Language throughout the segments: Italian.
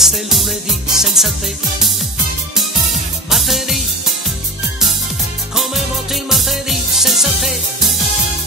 triste lunedì senza te. Martedì, come voti il martedì senza te.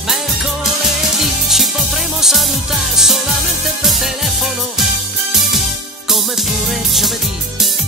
Mercoledì ci potremo salutare solamente per telefono, come pure giovedì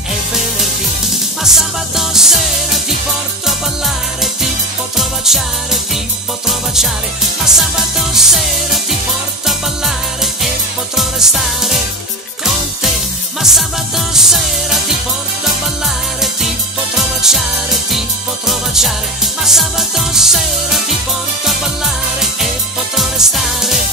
e venerdì. Ma sabato sera ti porto a ballare, ti potrò baciare, ti potrò baciare. Ma sabato sera ti porto a ballare e potrò restare con te. Ma sabato sera ti porto a ballare, ti potrò baciare, ti potrò baciare. Ma sabato sera ti porto a ballare e potrò restare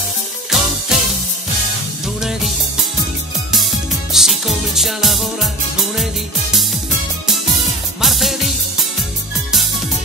con te. Lunedì si comincia a lavorare, lunedì. Martedì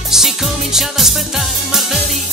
si comincia ad aspettare, martedì.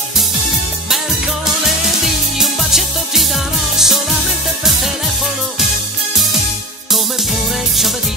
Mercoledì un bacetto ti darò solamente per telefono, come pure giovedì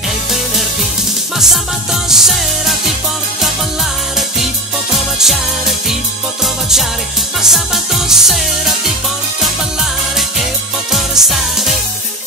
e venerdì. Ma sabato sera ti porto a ballare, ti potrò baciare, ti potrò baciare. Ma sabato sera ti porto a ballare e potrò restare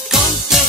con te.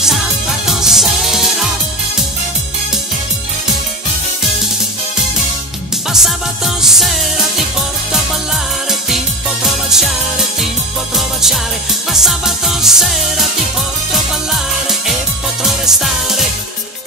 Sabato sera, ma sabato sera ti porto a ballare, ti potrò baciare, ti potrò baciare. Ma sabato sera ti porto a ballare e potrò restare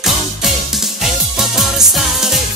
con te, e potrò restare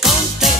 con te.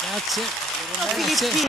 Grazie. Grazie.